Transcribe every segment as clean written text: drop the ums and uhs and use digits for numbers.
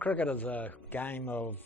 Cricket is a game of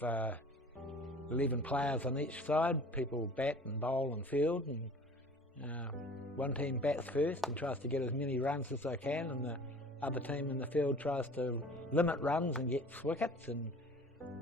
11 players on each side. People bat and bowl and field, and one team bats first and tries to get as many runs as they can, and the other team in the field tries to limit runs and get wickets, and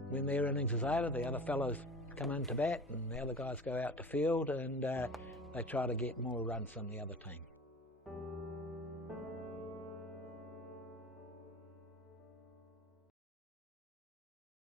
when their innings is over, the other fellows come in to bat and the other guys go out to field, and they try to get more runs than the other team.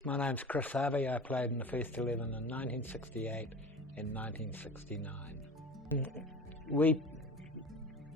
My name's Chris Harvey. I played in the first 11 in 1968 and 1969. We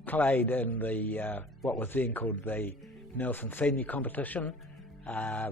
played in the what was then called the Nelson Senior Competition. There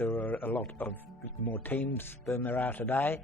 were a lot of more teams than there are today,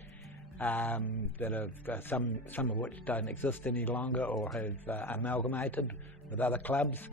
that have some of which don't exist any longer or have amalgamated with other clubs.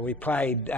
We played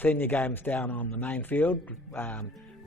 senior games down on the main field,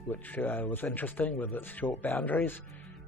which was interesting with its short boundaries,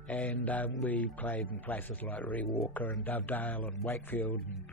and we played in places like Rewalker and Dovedale and Wakefield and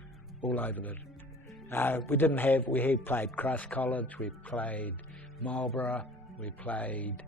all over we had played Christ College, we played Marlborough, we played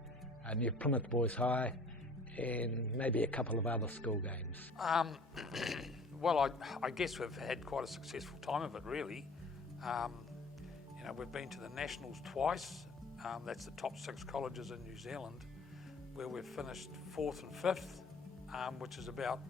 New Plymouth Boys High, and maybe a couple of other school games. Well, I guess we've had quite a successful time of it, really. You know, we've been to the Nationals twice. That's the top 6 colleges in New Zealand, where we've finished 4th and 5th, which is about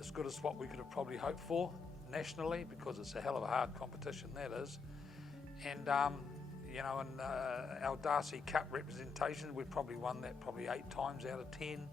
as good as what we could have probably hoped for nationally, because it's a hell of a hard competition, that is. And you know, in our Darcy Cup representation, we've probably won that 8 times out of 10.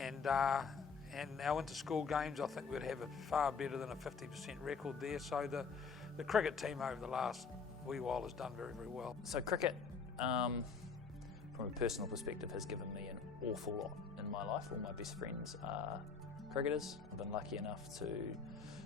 And our inter-school games, I think we'd have a far better than a 50% record there. So the cricket team over the last wee while has done very, very well. So cricket, from a personal perspective, has given me an awful lot in my life. All my best friends are cricketers. I've been lucky enough to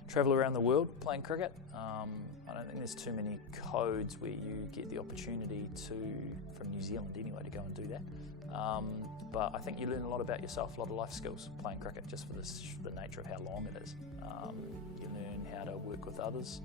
travel around the world playing cricket. I don't think there's too many codes where you get the opportunity to, from New Zealand anyway, to go and do that. But I think you learn a lot about yourself, a lot of life skills playing cricket, just for the nature of how long it is. You learn how to work with others,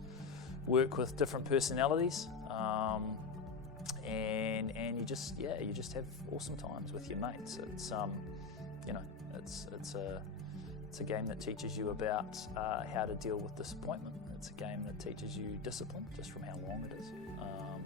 work with different personalities, and you just have awesome times with your mates. It's you know, it's a game that teaches you about how to deal with disappointment. It's a game that teaches you discipline, just from how long it is,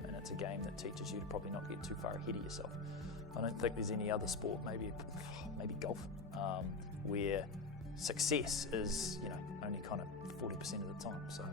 and it's a game that teaches you to probably not get too far ahead of yourself. I don't think there's any other sport, maybe golf, where success is, you know, only kind of 40% of the time. So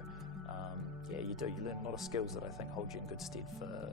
yeah, you learn a lot of skills that I think hold you in good stead for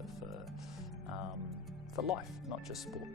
life, not just sport.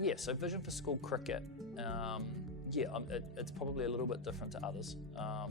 Yeah, so vision for school cricket. It's probably a little bit different to others. I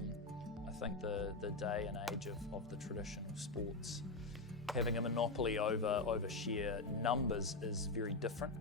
think the day and age of the traditional sports having a monopoly over sheer numbers is very different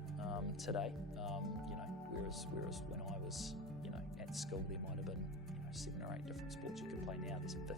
today. You know, whereas when I was, you know, at school, there might have been, you know, 7 or 8 different sports you could play. Now there's 50,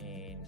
and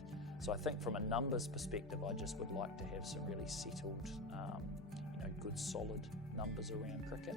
so I think from a numbers perspective, I just would like to have some really settled, you know, good solid numbers around cricket.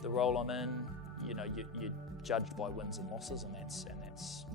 The role I'm in, you know, you're judged by wins and losses, and that's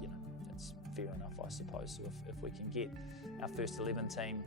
you know, that's fair enough, I suppose. So if we can get our first 11 team,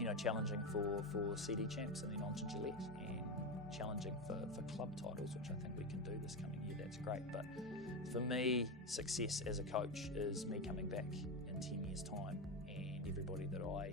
you know, challenging for CD champs and then on to Gillette and challenging for club titles, which I think we can do this coming year, that's great. But for me, success as a coach is me coming back in 10 years' time and everybody that I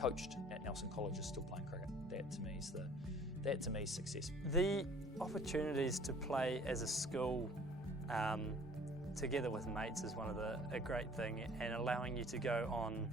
coached at Nelson College is still playing cricket. That to me is success. The opportunities to play as a school together with mates is a great thing, and allowing you to go on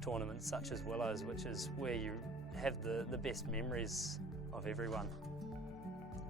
tournaments such as Willows, which is where you have the best memories of everyone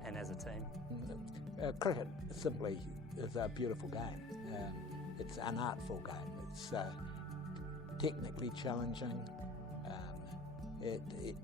and as a team. Cricket simply is a beautiful game. It's an artful game. It's technically challenging.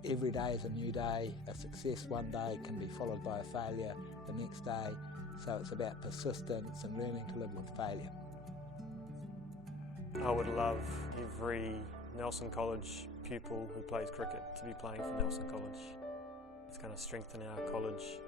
Every day is a new day. A success one day can be followed by a failure the next day. So it's about persistence and learning to live with failure. I would love every Nelson College pupil who plays cricket to be playing for Nelson College. It's going to strengthen our college.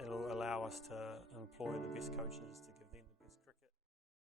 It'll allow us to employ the best coaches to